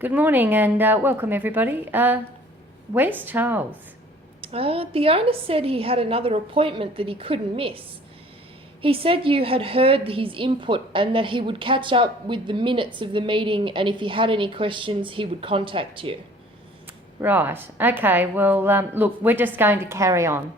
Good morning and welcome everybody. Where's Charles? The owner said he had another appointment that he couldn't miss. He said you had heard his input and that he would catch up with the minutes of the meeting, and if he had any questions he would contact you. Right, okay, well look, we're just going to carry on.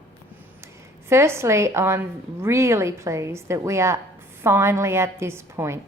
Firstly, I'm really pleased that we are finally at this point.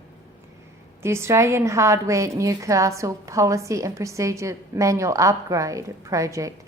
The Australian Hardware Newcastle Policy and Procedure Manual Upgrade Project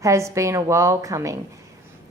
has been a while coming,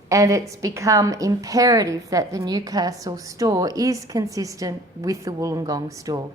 and it's become imperative that the Newcastle store is consistent with the Wollongong store.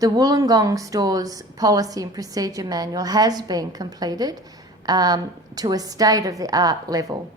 The Wollongong store's Policy and Procedure Manual has been completed to a state-of-the-art level.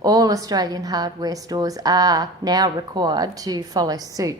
All Australian hardware stores are now required to follow suit.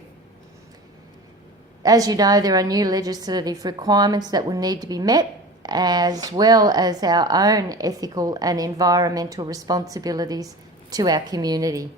As you know, there are new legislative requirements that will need to be met, as well as our own ethical and environmental responsibilities to our community.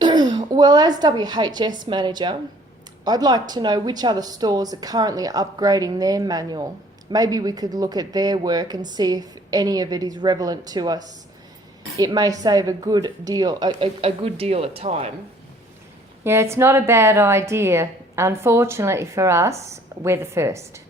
Well, as WHS manager, I'd like to know which other stores are currently upgrading their manual. Maybe we could look at their work and see if any of it is relevant to us. It may save a good deal of time. Yeah, it's not a bad idea. Unfortunately for us, we're the first.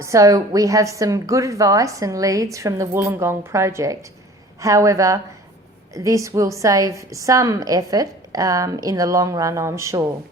So we have some good advice and leads from the Wollongong project. However, this will save some effort in the long run, I'm sure.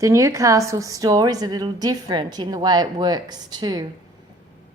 The Newcastle store is a little different in the way it works too.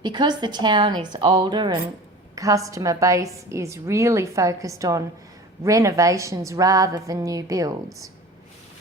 Because the town is older and customer base is really focused on renovations rather than new builds.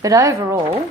But overall,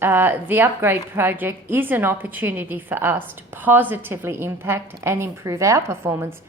the upgrade project is an opportunity for us to positively impact and improve our performance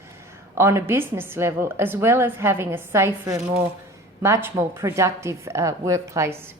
on a business level, as well as having a safer and much more productive workplace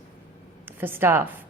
for staff.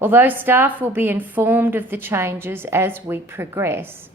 Although staff will be informed of the changes as we progress,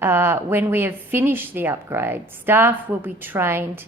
when we have finished the upgrade, staff will be trained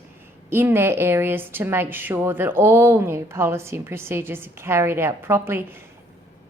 in their areas to make sure that all new policy and procedures are carried out properly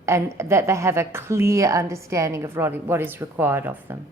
and that they have a clear understanding of what is required of them.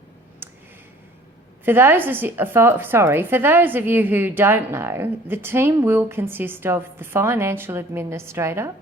For those of you who don't know, the team will consist of the financial administrator,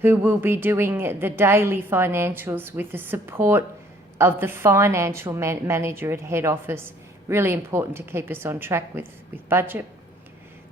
who will be doing the daily financials with the support of the financial manager at head office. Really important to keep us on track with budget.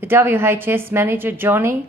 The WHS manager, Johnny,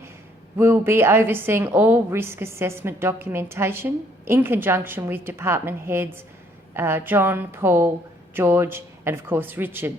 will be overseeing all risk assessment documentation in conjunction with department heads John, Paul, George and of course Richard.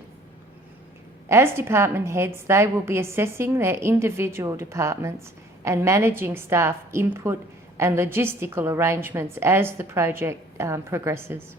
As department heads, they will be assessing their individual departments and managing staff input and logistical arrangements as the project progresses.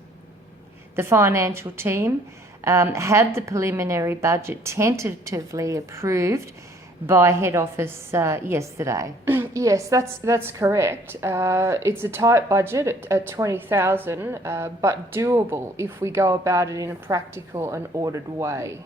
The financial team had the preliminary budget tentatively approved by head office yesterday. Yes, that's correct. It's a tight budget at 20,000, but doable if we go about it in a practical and ordered way.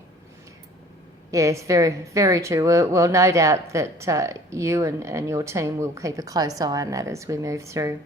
Yes, very, very true. Well, no doubt that you and your team will keep a close eye on that as we move through.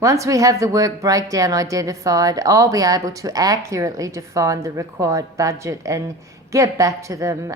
Once we have the work breakdown identified, I'll be able to accurately define the required budget and get back to them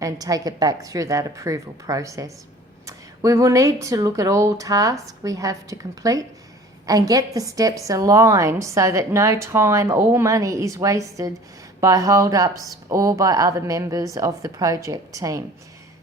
and take it back through that approval process. We will need to look at all tasks we have to complete and get the steps aligned so that no time or money is wasted by hold-ups or by other members of the project team.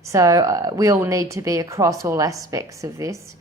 So we all need to be across all aspects of this.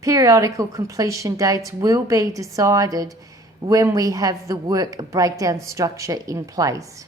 Periodical completion dates will be decided when we have the work breakdown structure in place.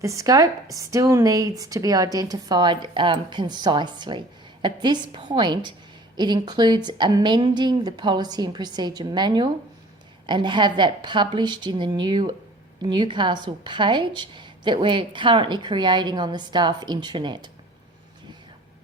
The scope still needs to be identified concisely. At this point, it includes amending the policy and procedure manual and have that published in the new Newcastle page that we're currently creating on the staff intranet.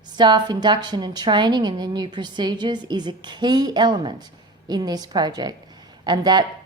Staff induction and training in the new procedures is a key element in this project, and that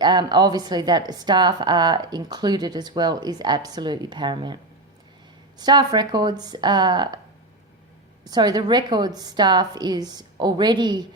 obviously that staff are included as well is absolutely paramount. Staff records, the records staff is already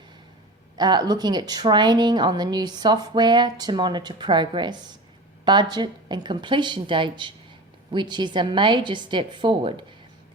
looking at training on the new software to monitor progress, budget and completion dates, which is a major step forward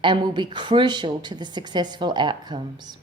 and will be crucial to the successful outcomes.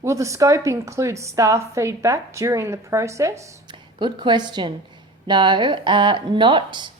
Will the scope include staff feedback during the process? Good question. No, not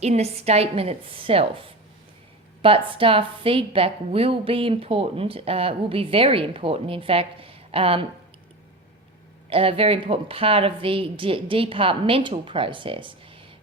in the statement itself, but staff feedback will be important, will be very important, in fact, a very important part of the departmental process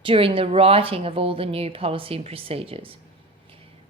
during the writing of all the new policy and procedures.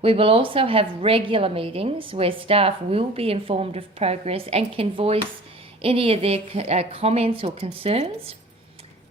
We will also have regular meetings where staff will be informed of progress and can voice any of their comments or concerns.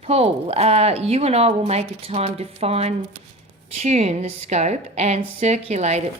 Paul, you and I will make a time to fine-tune the scope and circulate it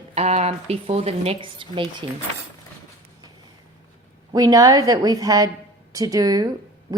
before the next meeting. We know that we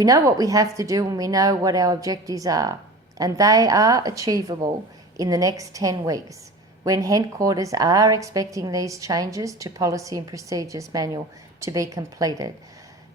know what we have to do and we know what our objectives are, and they are achievable in the next 10 weeks, when headquarters are expecting these changes to policy and procedures manual to be completed.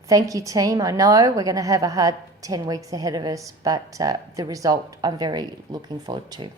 Thank you, team. I know we're going to have a hard 10 weeks ahead of us, but the result I'm very looking forward to.